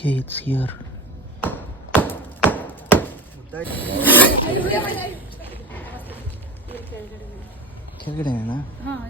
Okay, it's here. ಕೆಳಗಡೆನಾ?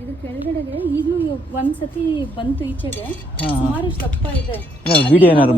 ಇದು ಕೆಳಗಡೆಗೆ ಈಗಲೂ ಒಂದ್ಸತಿ ಬಂತು ಈಚೆಗೆ. ಸುಮಾರು ದಪ್ಪ ಇದೆ. ವಿಡಿಯೋ ಏನಾದ್ರು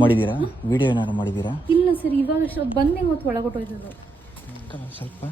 ಮಾಡಿದ್ದೀರಾ? ಇಲ್ಲ ಸರ್, ಇವಾಗ ಬಂದೆ ಮತ್ತೆ ಒಳಗೊಟ್ಟೋಯ್ತದು ಸ್ವಲ್ಪ.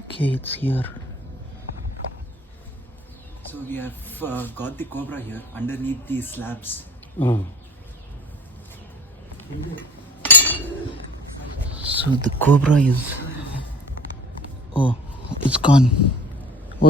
Okay, it's here. So we have got the cobra here underneath these slabs. So the cobra is, it's gone.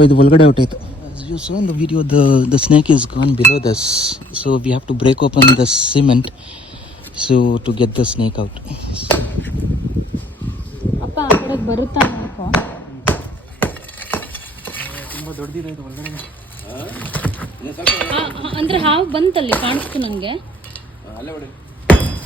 Idu ಒಳಗಡೆ ಹೊರಟೈತು. As you saw in the video, the snake is gone below this. So we have to break open the cement so to get the snake out. ಅಪ್ಪ ಆ ಕಡೆ ಬರುತ್ತಾ ನೋಡ್ಕೊ. ತುಂಬಾ ದೊಡ್ಡದಿದೆ ಇದು ಒಳಗಡೆ. ಅಂದ್ರೆ ಹಾವು ಬಂತಲ್ಲಿ ಕಾಣಿಸ್ತು ನನಗೆ.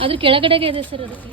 ಅದ್ರ ಕೆಳಗಡೆಗೆ ಇದೆ ಸರ್ ಅದಕ್ಕೆ.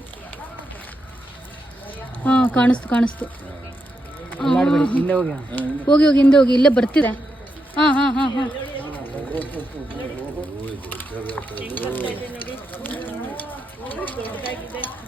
ಕಾಣಿಸ್ತು. ಹೋಗಿ ಹಿಂದೆ ಹೋಗಿ, ಇಲ್ಲೇ ಬರ್ತಿದೆ. ಹಾ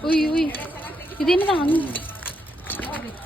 ಉಯ್ ಇದೇನದ ಹಂಗೆ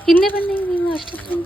ಹಿಂದೆ ಬನ್ನಿ ನೀವು ಅಷ್ಟೊತ್ತು.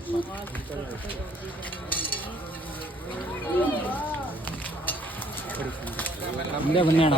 ಹಿಂದೆ ಬನ್ನಿ ಅಣ್ಣ.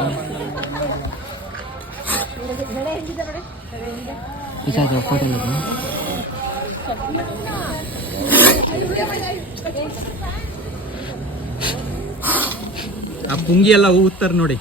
ಆ ಪುಂಗಿ ಎಲ್ಲ ಊದ್ತಾರೆ ನೋಡಿ,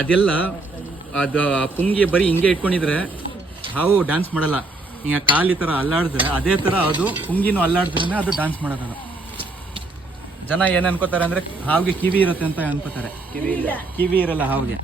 ಅದೆಲ್ಲ ಅದು ಆ ಪುಂಗಿ ಬರೀ ಹಿಂಗೆ ಇಟ್ಕೊಂಡಿದ್ರೆ ಹಾವು ಡ್ಯಾನ್ಸ್ ಮಾಡಲ್ಲ. ಈಗ ಕಾಲಿ ಥರ ಅಲ್ಲಾಡಿದ್ರೆ ಅದೇ ಥರ ಅದು ಪುಂಗಿನೂ ಅಲ್ಲಾಡಿದ್ರೆ ಅದು ಡ್ಯಾನ್ಸ್ ಮಾಡೋದಲ್ಲ. ಜನ ಏನು ಅನ್ಕೋತಾರೆ ಅಂದರೆ ಹಾವಿಗೆ ಕಿವಿ ಇರುತ್ತೆ ಅಂತ ಅನ್ಕೋತಾರೆ. ಕಿವಿ ಇರಲ್ಲ ಹಾವಿಗೆ.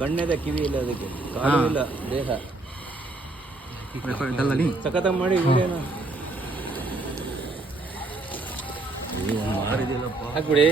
ಕಣ್ಣಿದೆ, ಕಿವಿ ಇಲ್ಲ, ಅದಕ್ಕೆ ಕಾಲು ಇಲ್ಲ, ದೇಹ ಇದಲ್ಲಲ್ಲಿ ಸಖತ ಮಾಡಿ ವಿಡಿಯೋನ ಹಾಕ್ಬಿಡಿ.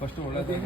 ಫಸ್ಟ್ ಒಳ್ಳೆದೇ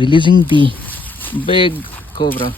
releasing the big cobra.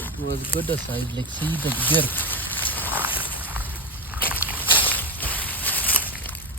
It was good size, like see the gear.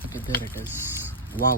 Okay, there it is. Wow.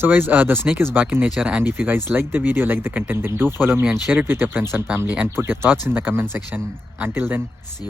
So guys, the snake is back in nature, and if you guys like the video, like the content, then do follow me and share it with your friends and family, and put your thoughts in the comment section. Until then, see you.